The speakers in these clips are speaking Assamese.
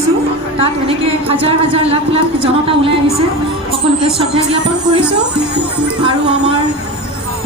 কৰিছোঁ তাত এনেকৈ হাজাৰ হাজাৰ লাখ লাখ জনতা ওলাই আহিছে সকলোকে শ্ৰদ্ধা জ্ঞাপন কৰিছোঁ আৰু আমাৰ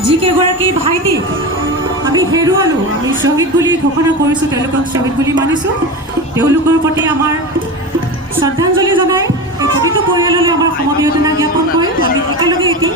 যিকেইগৰাকী ভাইটি আমি হেৰুৱালোঁ আমি শ্বহীদ বুলি ঘোষণা কৰিছোঁ তেওঁলোকক শ্বহীদ বুলি মানিছোঁ তেওঁলোকৰ প্ৰতি আমাৰ শ্ৰদ্ধাঞ্জলি জনাই এই প্ৰতিটো পৰিয়াললৈ আমাৰ সমবেদনা জ্ঞাপন কৰি আমি একেলগে এটি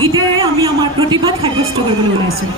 গীতেৰে আমি আমাৰ প্ৰতিবাদ সাব্যস্ত কৰিবলৈ ওলাইছোঁ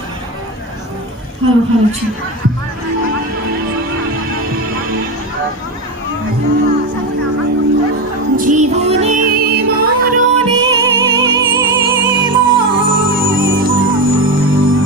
জীবনে মৰণে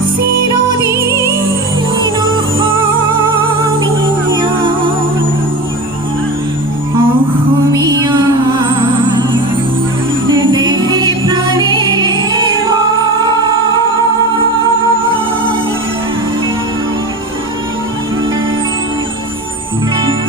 চিৰদিন অসমীয়া দেহে প্ৰাণে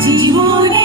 জীবনে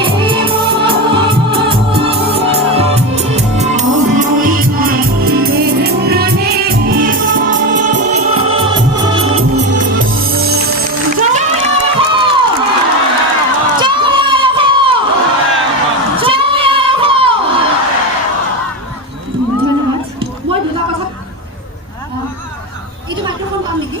গাম নেকি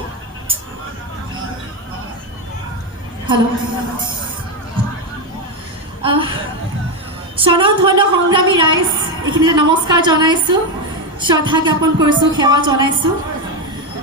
হেল্ল' স্বনামধন্য সংগ্ৰামী ৰাইজ এইখিনিতে নমস্কাৰ জনাইছোঁ শ্ৰদ্ধা জ্ঞাপন কৰিছোঁ সেৱা জনাইছোঁ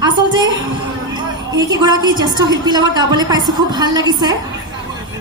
আচলতে এইকেইগৰাকী জ্যেষ্ঠ শিল্পীৰ লগত গাবলৈ পাইছোঁ খুব ভাল লাগিছে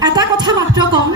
এটা কথা মাত্ৰ ক'ম